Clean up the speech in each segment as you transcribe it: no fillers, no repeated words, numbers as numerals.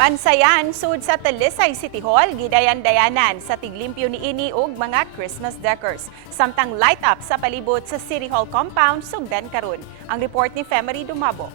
Pansayan sud sa Talisay City Hall gidayan-dayanan sa tiglimpyo niini og mga Christmas decors. Samtang light up sa palibot sa City Hall compound sugdan karon. Ang report ni Femery Dumabo.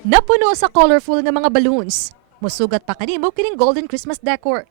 Napuno sa colorful nga mga balloons. Musugat pa kanimo kining golden Christmas decor.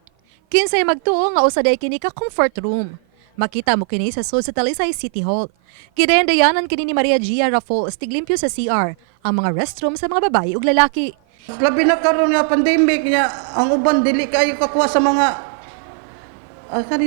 Kinsay magtuo nga usa day kini ka comfort room. Makita mo kini sa sud sa Talisay City Hall. Gidayan-dayanan kini ni Maria Gia Raffles tiglimpyo sa CR ang mga restroom sa mga babae ug lalaki. Labi na karon nga pandemic niya, ang uban dili kayo kakuha sa mga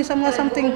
sa mga something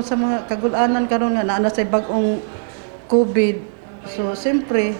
sa mga kagulanan karon nga naa na sa bag-ong COVID. So siyempre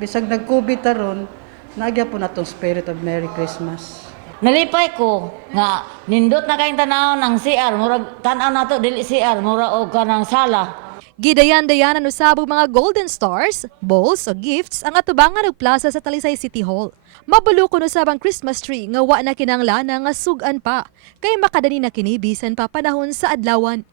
bisag nag-COVID taron, nagya po natong spirit of Merry Christmas. Nalipay ko nga nindot na kayong tanaw ng CR, murag tanaw na to dili CR, mura og kanang sala. Gidayan-dayanan usab og mga golden stars, balls o gifts ang atubangan og plaza sa Talisay City Hall. Mabulukon usab ang Christmas tree nga wa na kinahanglan nga sugan pa kay makadani na kini bisan pa panahon sa adlawan.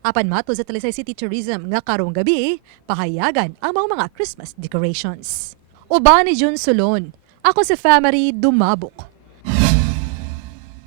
Apan mato sa Talisay City Tourism nga karong gabi pahayagan ang mga Christmas decorations. Uban ni Jun Solon, ako si Femery Dumabok.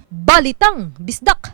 Balitang Bisdak.